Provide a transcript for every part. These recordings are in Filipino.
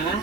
Ha?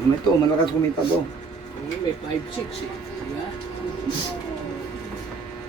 Ito, malakas kumita to. May 5-6 eh. Diba?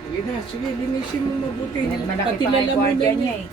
Sige na, sige, linisin mo mabuti. Malaki Pati pa yung lalamunan gwardiya niya. niya eh.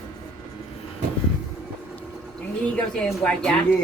Nangliligaw siya yung gwardiya? Hindi.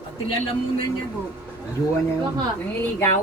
Pati lalamunan niya, bro. Juwa niya yun. Nangliligaw?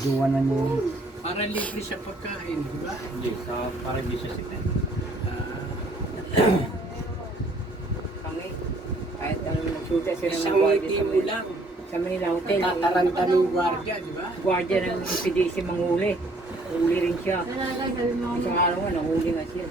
Juwa na niya yun. Para libre sa pagkain, diba? Hindi, para hindi siya sikat. Kami. Kahit nagsuta sila ng Isang gwardiya ngiti sa mo lang. sa Manila Hotel. Tataranta ng gwardiya, diba? Gwardiya ng PDC manghuli. Huli rin siya. Isang araw nga, nahuli nga siya.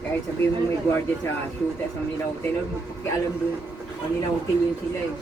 Kahit sabihin mo may gwardiya sa suta sa Manila Hotel, alam mo pakialam dun. Manila Hotel yun sila eh.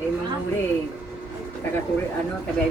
Eh, manghuli eh. Taga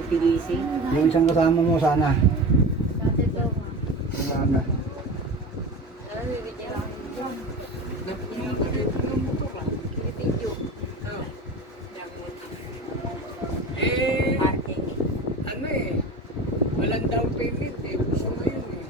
PDC. Yung isang kasama mo sana. Sana. Eh, Parking. ano eh, walang down payment eh. Gusto mo yun eh.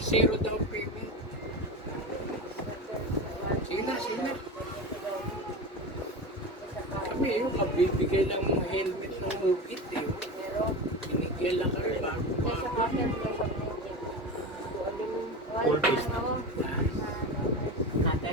Zero down payment. Sige na, sige na. Kami yung kabibigay lang ng helmet ng mugit eh. Binigyan lang kami bago-bago. Full face na. Ate?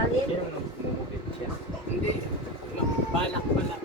Sino nagmumukit siya? Hindi, balak pa lang.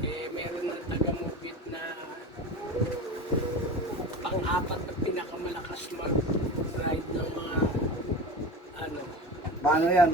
Eh, meron na taga-mugit na pang-apat na pinakamalakas mag-ride ng mga ano. Paano yan?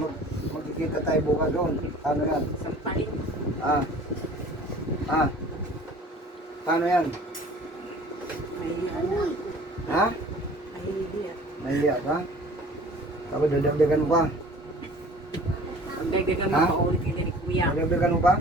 Magkikita tayo bukas doon. Paano yan? Sampalin. Ah. Ah. Paano yan? Ha? Nahiya ka? Tapos dadagdagan mo pa? Ang dagdagan mo Ha? pa ulit yun ni Kuya. Dadagdagan mo pa?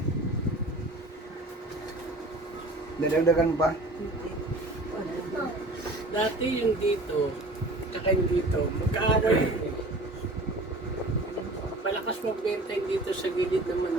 Dadagdagan mo pa? Dati yung dito, tsaka yung dito, magkaano yun eh. Malakas magbenta yung dito sa gilid naman.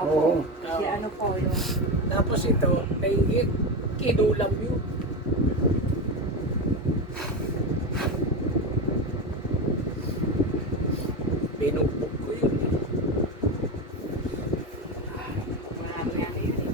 Oo. Si ano po yung... Tapos ito, naingit, kinulam yun. Pinupok ko yun. Marami na yun eh.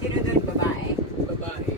Sino doon babae? Babae.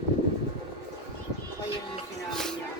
Ako yung sinabi niya.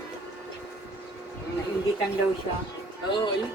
Naingitan daw siya. Oo, yun.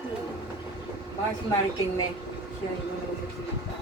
Baka si Mariking May. Siya yung nagsisilita.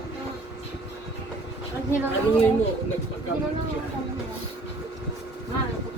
Ano yun mo, nagpagamot siya.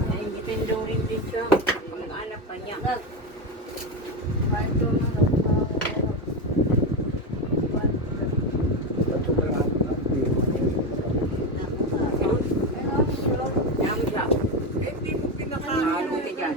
Naingitan daw rin din siya. Ang anak pa niya. Ito ba lang? Dami siya. Eh, hindi mo Halo ka dyan.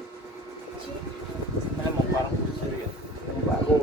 Alam mo, parang seryo. Yung bago.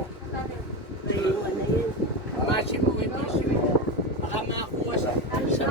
Masin mo ito. Baka makakuha sa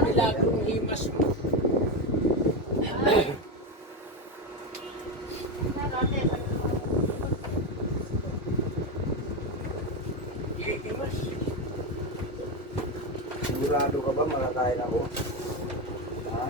milagong himas mo. Himas. Sigurado ka ba makakain ako? Ha?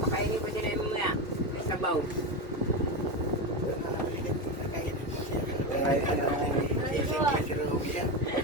Pakainin ko sila yung mga sabaw.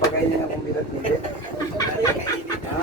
Pagkainin akong bilat nili. Ha?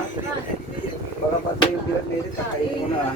Baka pati yung bilat nili, pakainin mo na. Ha?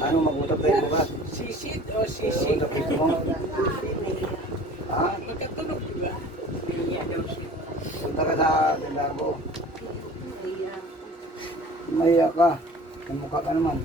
Ano, mag-usap tayo bukas? Sisid o sisig? Usap mo? Ha? Magkatunog, di ba? Niya daw siya. Punta ka sa tindahan ko. Mahiya ka. Ang mukha ka naman.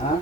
Ha?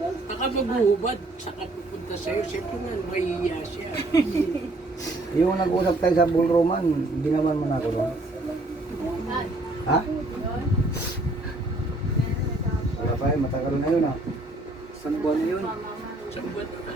Baka maghuhubad, saka pupunta sa'yo. Siyempre nga, mahihiya siya. Yung nag-usap tayo sa ballrooman, hindi naman mo na ako doon. Ha? Wala pa eh, matagal na yun ah. Isang buwan na yun. Sa buwan na.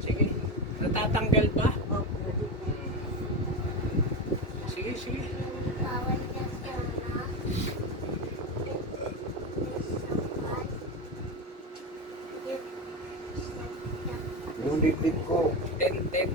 Sige, natatanggal ba? Sige, sige. Yung dibdib ko. 10-10.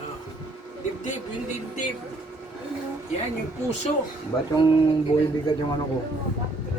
Oh. Dibdib, yung dibdib. Yan, yung puso. Ba't yung buhay bigat yung ano ko?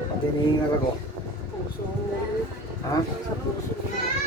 Pati hinihingal ako. Ha?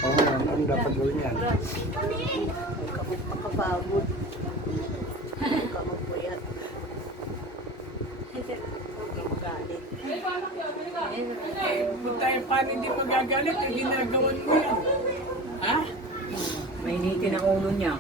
Oo nga, ano dapat gawin yan? Makapagod. Makapagpuyat. Galit. Eh, punta yung paano hindi magagalit, eh, ginagawan mo yan. Ha? Mainitin ang ulo niya.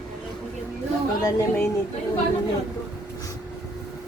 Tulad na may nito.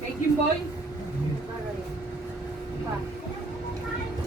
Kay Jimboy?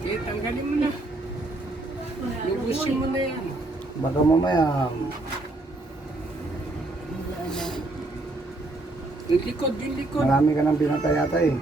Eh, tanggalin mo na. Lubusin mo na yan. Baka mamaya, Yung likod, yung likod. marami ka nang pinatay yata eh.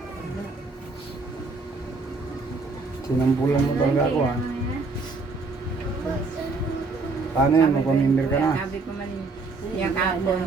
Sinampulan mo talaga ako ha. Paano yan? Magpamimir ka na? Sabi ko man niya kahapon.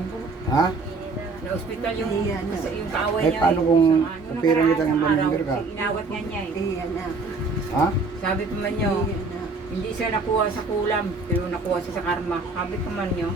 Ha? Na ospital yung, yung kaaway Eh, niya. paano kung Sa opera kita ng nakaraang pamimir ka? araw, inawat nga niya eh. Iyan na. Ha? Sabi ko man niyo, Iyan na. hindi siya nakuha sa kulam, pero nakuha siya sa karma. Sabi ko man niyo,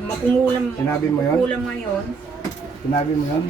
makungulam, Sinabi mo yun? kulam ngayon, Sinabi mo yun?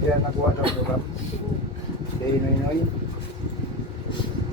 Yan, nakuha daw ko lang. Kaya inoy-inoy.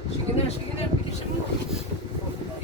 Sige na, bilisan mo.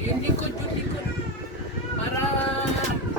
Yung likod, yung likod. Para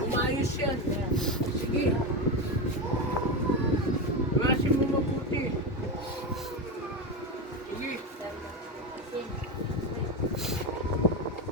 umayos yan. Sige. Iwasin mo mabuti. Sige.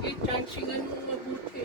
Sige, chancingan mo mabuti.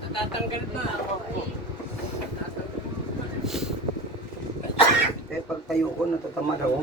Natatanggal na. Eh, pag tayo ko, natatamad ako.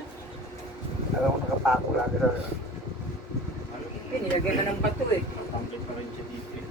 Alam ko nakapako lagi sa... nilagyan ka ng bato eh. Pangkit pa rin siya dito.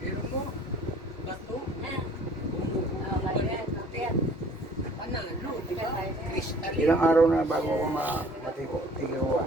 Pero mo, bato. Panalo, di ba? Kristal. Ilang araw na bago ako matiko, tigil ko.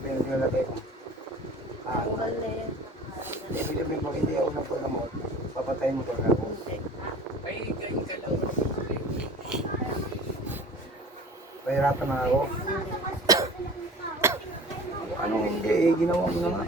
Pero nilalagay ko. Ah, ibig sabihin pag hindi ako nagpagamot, papatayin mo talaga ako. Ay, ganyan ka lang. Pahirapan na ako. Ano hindi eh, ginawa ko na nga.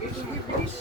Bilis.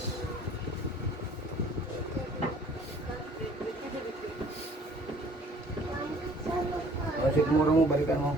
Sigmura mo, balikan mo.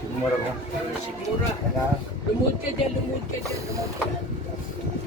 Sigmura mo. Sigura. Kaya, Lumod ka dyan, lumod ka dyan, lumod ka.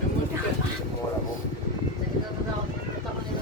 Lumod ka. sigmura mo.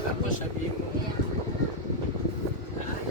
Tapos sabihin mo.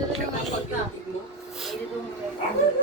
Siya papag-ibig mo.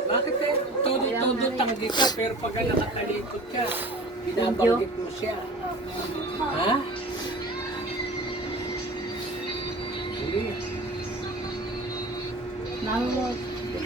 Bakit kayo todo-todo tanggi ka pero pag nakatalikod ka, binabanggit mo siya. Ha? Hindi.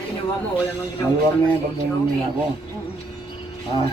Ginawa mo, wala mang ginawa. Maluwag na yung pagdumingin ako. Ah,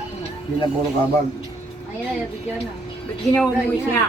hindi na puro kabag. Ay, bigyan na. Ba't ginawa mo siya?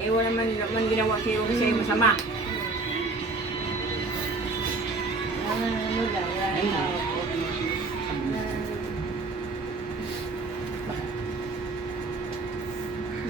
Eh wala man ginawa sa'yo masama. Ano lang, wala na tawag ko.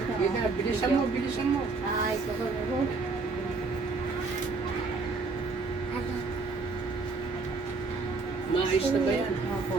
Sige na, bilisan mo, bilisan mo. Ay, pagkakaroon. Maayos na ba yan? Opo.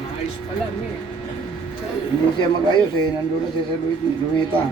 Maayos pa lang eh. Hindi siya mag-ayos eh, nandun na siya sa Lunita.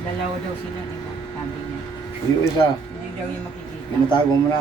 Dalawa daw sila, di ba? Sabi niya. Yung isa, Hindi daw yung makikita. pinatago mo na.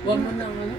Huwag mo nang ano.